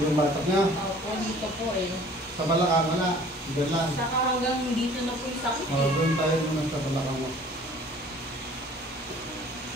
Yung batak niya? Opo, dito po eh. Sa balakang, wala. Diyan lang. Saka hanggang dito na po yung sakit eh. Doon tayo naman sa balakang mo.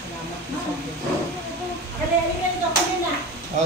Salamat po sa Diyos.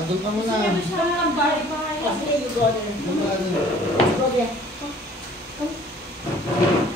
Doon ka muna. Sige, gusto mo ng bahay-bahay. Doon ka rin.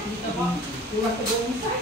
Dito po. Iwas ko doon sa.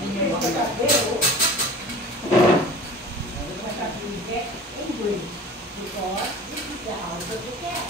Ayun po. Because this is the house of the cat.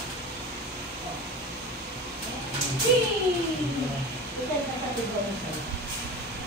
Kita nasa doon sa.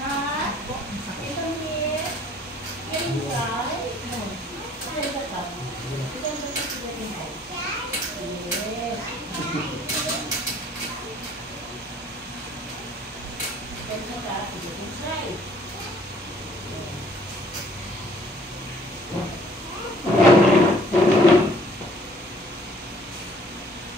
Ha? Ito here. Inside. No. Saan ka ka? Kita nasa doon sa. Yes. Kita nasa doon sa.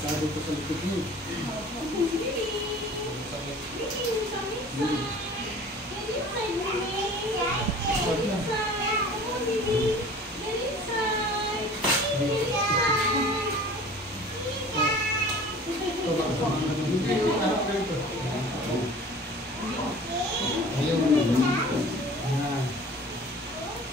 Sabi ko sa likod mo.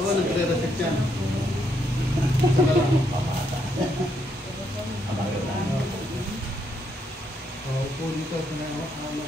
Oo, nagre-reset yan. Saka lang. Upo dito sa mga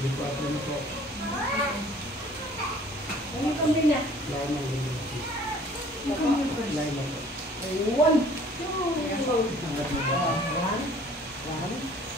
lipat na po. Ano kami na? Lama. Lama. One, two, Angat mo ba? one,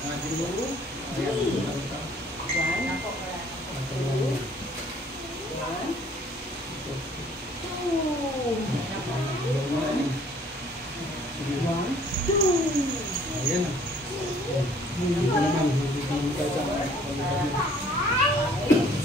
Angat mo ba? Ayan. Ayan na. Hindi ko naman.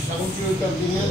Sa computer din yan.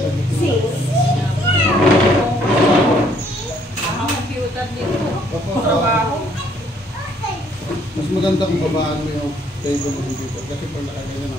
Ang computer dito. Opo, Trabaho. mas maganda kung babaan mo yung table mo dito. Kasi pag nakaganyan na.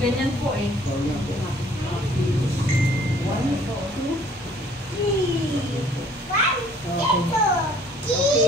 Ganyan po eh. Ganyan po.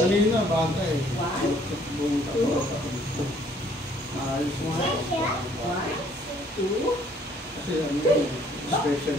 Kanina, bata eh. Buong tapo. Ayos mo. Kasi ano yun, special.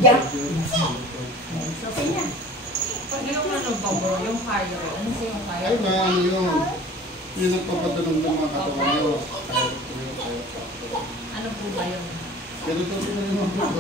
Pag yung ano ba bro, yung fire, ano po yung fire? Ay, na ano yun. Yun ang papatanong ng mga katawan nyo. Ano po ba yun? Ganito sila yung mga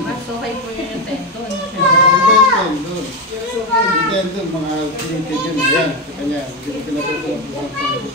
Mas okay po yun yung tendon. tendon. Yung tendon, mga printed yun. Yan, sa kanya. Hindi ko pinatutunan po sa tendon.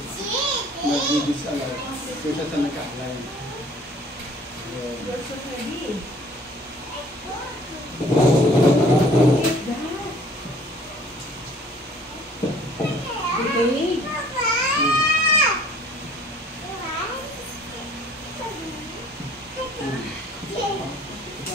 Nag-disallow. Kaysa sa nag-apply.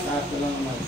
Taas na lang naman.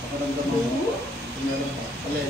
Pakaramdam mo. Meron pa. Paleg.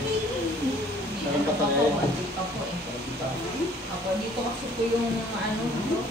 Meron pa paleg. Hindi pa po eh. Ako, dito kasi po yung ano,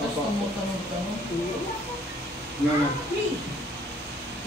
tapos tumutunog-tunog. Ano?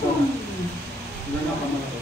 Ano na pa malaki?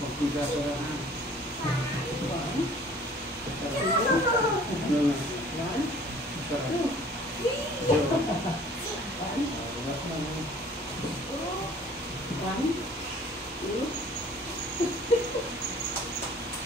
Pagpisa sa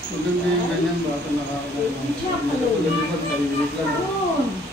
maganda yung ganyan, bata nakakaroon ng pinapagalitan, kalilig lang.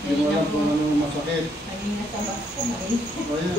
Hindi mo alam kung ano masakit. Kanina sa bus ko, may. O yan,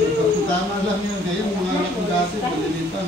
tama lang yun. Ngayon, mga anak ko dati, palilitan.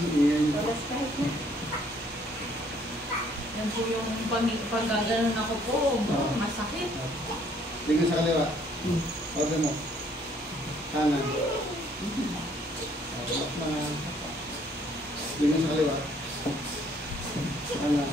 Yan po yung pag-gano'n ako po, masakit. Tingnan sa kaliwa. Sabi mo. Kanan. Relax na. Tingnan sa kaliwa. Kanan.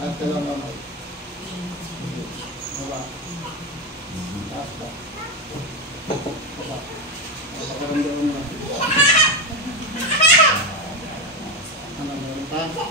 At dalawang kamay. Baba. Taas ba? Baba. Pagkaramdaman mo na. Kanan. Ha?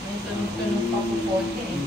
May tunog-tunog pa po po siya eh.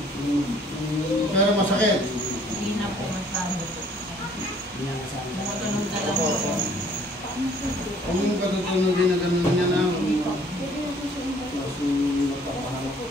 Pero masakit. Hindi na po masyado. Tumutunog na lang Opo, po. opo. Kung yung katutunogin na gano'n niya na, mas mapapahanap ko.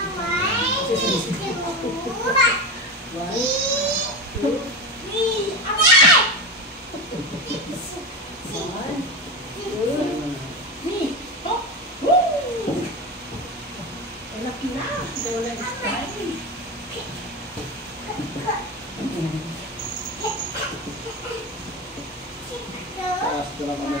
Taas ko lang kami.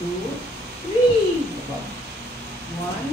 2, 3. Baba. 1.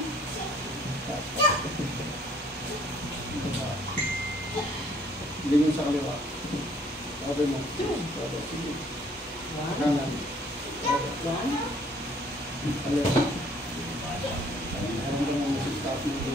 Hindi mo sa kaliwa. Sabi mo. Sabi, sige. 1. Kanan. 1. Kaliwa. Alam ko na masistop mo ito.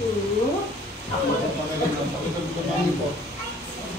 2. Ako sa pangalaman. Pakitag ko kami po. Ayun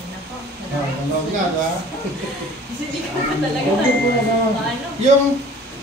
na po. Ano ginagawa? Kasi hindi ko pa talaga Okay po na. ano.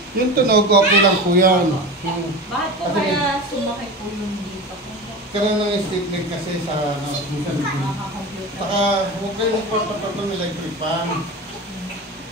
Yung tunog, okay lang po yan. Bakit po kaya sumakit po yung dito po? Karoon ng stick leg kasi sa minsan. Nakaka-computer. Saka huwag kayo magpapatong electric fan.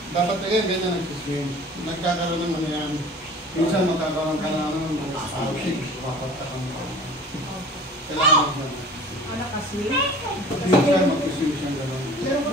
Dapat ganyan nagsiswing. Nagkakaroon ng ano yan. Minsan magkakaroon ka na ng outage. Wakot ka kang kailangan mo na. Ano kasi? Minsan mag-swing siyang gano'n.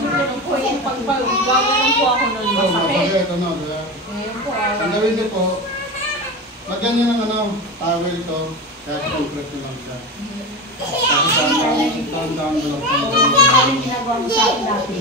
Ano po yung pag-gagalan po ako nun Oo, masakit. masakit. Ano, diba? Ngayon po, Ang gawin niyo po, lagyan niyo ng ano, towel to, kahit concrete lang siya. Tapos down lang Ano yung ginagawa mo sa akin dati?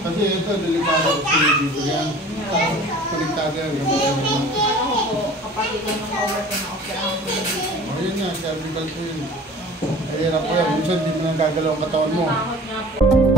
Kasi ito, delikado kasi dito yan. Konektado yan. ako po, kapatid ko nung over ko na operahan ko yung dito. Ayun nga, cervical po yun. Ay, hirap po yan. Minsan, di mo nagagalaw ang katawan mo. Natakot nga po.